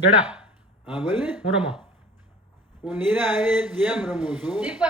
ગડા હા બોલ ને. હું રમો. હું નીરા હારે એક ગેમ રમું છું. દીપક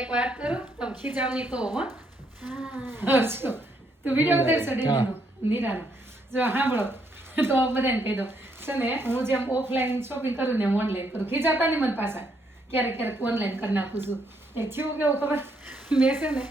એક વાત કરું તમે ખીજાવની તો હો હર્ષો તું વિડિયો ઉતારશો ડેલીનો નીરાનો જો સાંભળો તો બધાને કહી દઉં છે ને હું જેમ ઓફલાઈન શોપિંગ કરું ને એમ ઓનલાઈન કરું ખીજાતા નહીં મને પાછા ક્યારેક ક્યારેક ઓનલાઈન કરી નાખું છું એ થયું કેવું ખબર મેં છે ને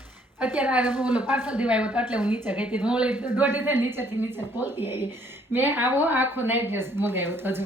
અત્યારે આ ઓલો પાર્સલ દેવા આવ્યો તો એટલે હું નીચે ગઈ હતી હું ઓલી દોઢી થઈ નીચેથી નીચે બોલતી આવી મેં આવો આખો નાઇટ ડ્રેસ મગાવ્યો હતો જો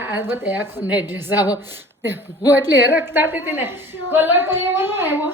આ બતાય આખો નાઇટ ડ્રેસ આવો હું એટલી હરખતા હતી ને કલર તો એવો ન આવ્યો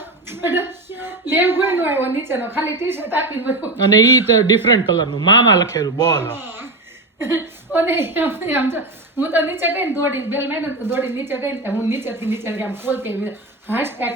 લેવ કોઈ ન આવ્યો નીચેનો ખાલી ટી શર્ટ આપી બધું અને ઈ તો ડિફરન્ટ કલરનું મામા લખેલું બોલો. અને આમ જો હું તો નીચે ગઈ ને દોડી બેલ મેં તો દોડી નીચે ગઈ ને હું નીચેથી નીચે આમ ખોલતી આવી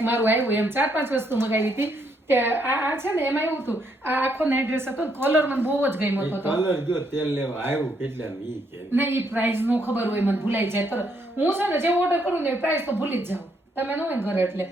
#, મારું આવ્યું એમ 4-5 વસ્તુ મગાવી હતી તે આ છે ને એમાં એવું હતું આ આખો નાઇટ ડ્રેસ હતો કલર મને બહુ જ ગમ્યો હતો કલર જો તેલ લેવા આવ્યું કેટલાનું ઈ કે નહીં ઈ પ્રાઇસ નો ખબર હોય મને ભૂલાઈ જાય તો હું છે ને જે ઓર્ડર કરું ને પ્રાઇસ તો ભૂલી જ જાઉં તમે ન હોય ઘરે એટલે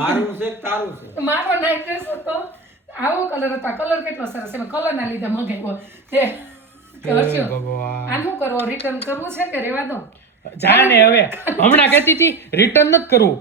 મારું છે કે તારું છે? મારો નાઇટ ડ્રેસ હતો આવો કલર હતો કલર કેટલો સરસ એમાં કલર ના લીધે મગાવ્યો તે કરશું ભગવાન. આનું કરો રિટર્ન કરવું છે કે રેવા દો જાણે હવે હમણાં કહેતી હતી રિટર્ન નથી કરવું.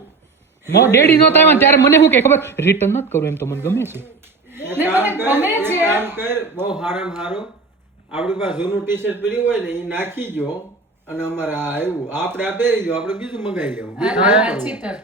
નો ડેડી નો આવ્યા ત્યારે મને શું કે ખબર રિટર્ન નથી કરવું એમ તો મને ગમે છે. એક નહીં, કામ મને કર, ગમે એક છે. કામ કર, બહુ હારામાં હારું આપણી પાસે જૂનું ટી-શર્ટ પડ્યું હોય ને ઈ નાખી જો અને અમારે આ આવ્યું આપણે આ પહેરી જો આપણે બીજું મંગાવી લેવું. બીજું આ શું ચીટર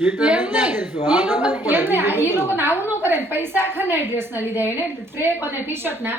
ચીટર એમ ને ક્યાં નહીં કરશું? આ કરવું પડે, એમને બીજું ઈ શું? લોકોને આવું ન કરે ને પૈસા આખા નાઇટ ડ્રેસ ના લીધા એને ટ્રેક અને ટી-શર્ટ ના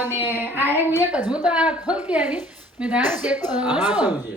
અને આ એવું એક જ હું તો આ ખોલતી આવી મેં તો આ શેક આ હાસવ છે.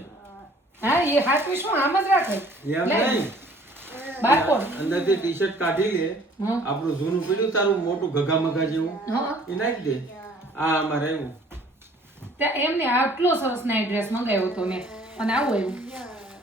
હા એ હાથ શું આમ જ રાખે એમ નહીં. બારકોડ અંદરથી ટી-શર્ટ કાઢી લે હં. આપણું જૂનું પડ્યું તારું મોટું ઘગા મગા જેવું હા એ નાખી દે. આ અમારે આવ્યું. ત્યાં એમને આટલો સરસ નાઇટ ડ્રેસ મંગાવ્યો હતો મેં અને આવું આવ્યું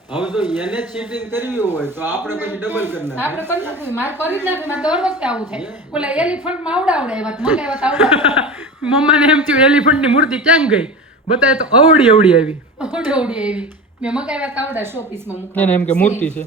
હવે જો એને ચીટિંગ કરવી હોય તો આપણે પછી ડબલ કરી નાખીએ. આપણે કરી નાખ્યું મારે કરી જ નાખ્યું મારે દર વખતે આવું થાય ઓલા એલિફન્ટ માં આવડાવડાવ્યા મંગાવ્યા તો આવડાવ્યા મમ્માને એમ થયું એલિફન્ટ ની મૂર્તિ ક્યાં ગઈ બતાય તો અવડી અવડી આવી. આવડી એવી મેં મંગાવ્યા તો આવડા શો પીસ માં મૂકવા એને એમ કે મૂર્તિ છે.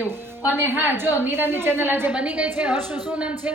એવું અને હા જો નીરાની ચેનલ આજે બની ગઈ છે હર્ષુ શું નામ છે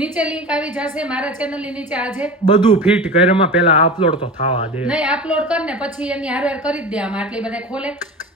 નીચે લિંક આવી જશે મારા ચેનલ ની નીચે આજે બધું ફિટ ઘરમાં પેલા અપલોડ તો થવા દે. નહીં અપલોડ કર ને પછી એની હારવાર કરી જ દે આમાં આટલી બધા ખોલે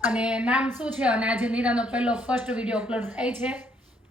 અને નામ શું છે અને આજે નીરાનો પહેલો ફર્સ્ટ વિડીયો અપલોડ થાય છે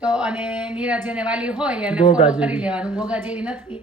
તો અને નીરા જેને વાલી હોય એને ગોગા ફોલો કરી જેવી. લેવાનું ગોગા જેવી નથી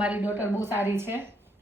મારી ડોટર બહુ સારી છે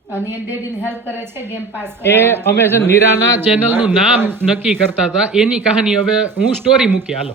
અને એની ડેડીને હેલ્પ કરે છે ગેમ પાસ એ અમે છે નીરાના ચેનલ નું નામ નક્કી કરતા હતા એની કહાની હવે હું સ્ટોરી મૂકી હાલો.